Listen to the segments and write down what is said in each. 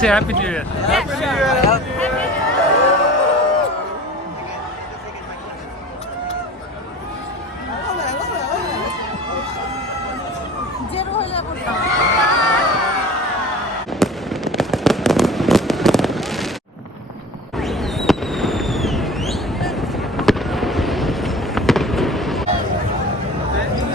say Happy New Year. Happy New Year.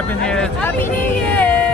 Happy New Year. Happy New Year!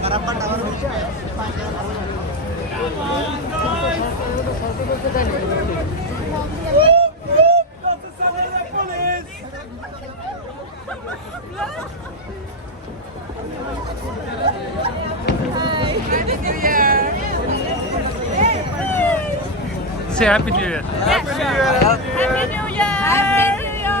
Say Happy New Year. Happy New Year. Happy New Year.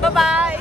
Bye bye.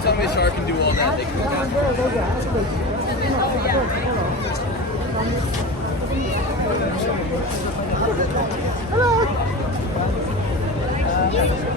Tell me Sharp can do all that. They can go down.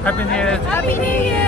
Happy New Year. Happy New Year.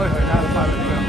Oh my God, look at this.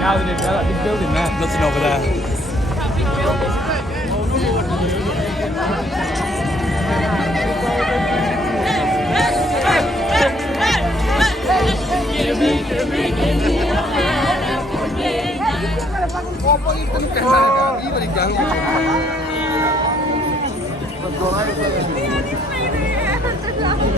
Now that they've got that big building there. Nothing over there.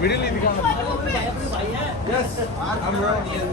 Middle East. Yes, I'm Iranian.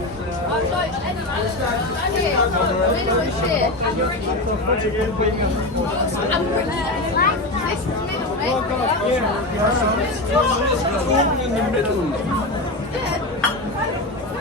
In the middle.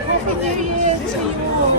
Happy New Year to you all.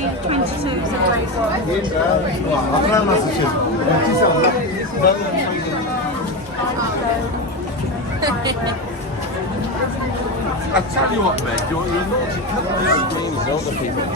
2022. I tell you what, mate, you're not as older people.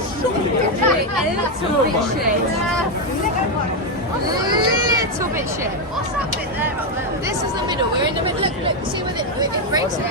Little bit shit. What's that bit there up there? This is the middle. We're in the middle. Look, see where it breaks it.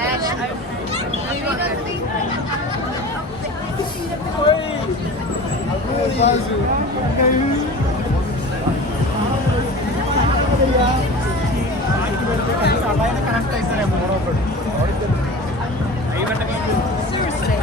Seriously.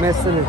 Messing it.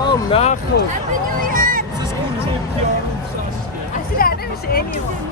Oh, nachos. Happy New Year! I said I've never seen anyone.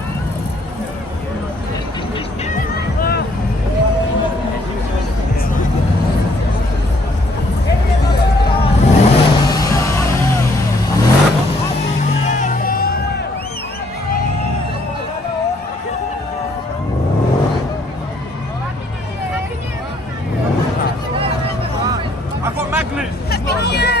I've got magnets. Happy New Year!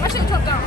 I should top down.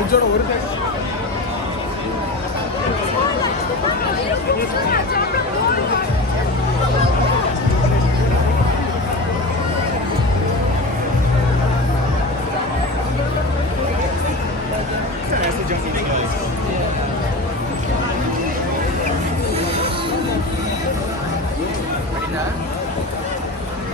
ബ്രിഡ്ജോടെ ഒരു side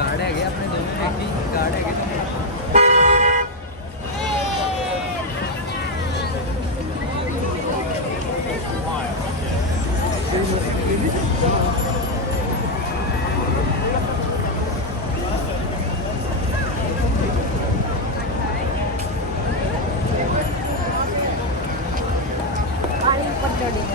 guard है अपने दोनों व्यक्ति guard है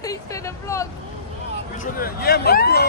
He's in a vlog. Yeah, my bro.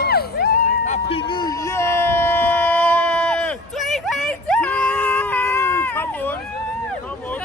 Happy New Year! 2022! Come on. Come on.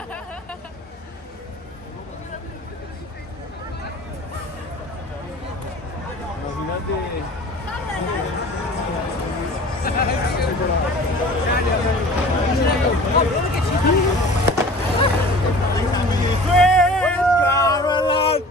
Caroline!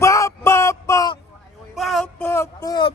Bop, bop, bop! Bop, bop, bop!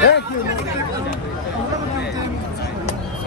Thank you.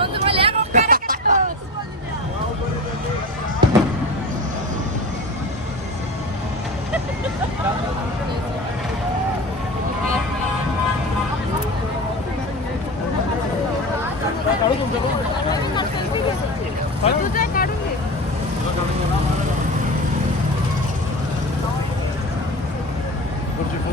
Untuk melihat rocker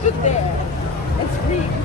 stood there and screamed.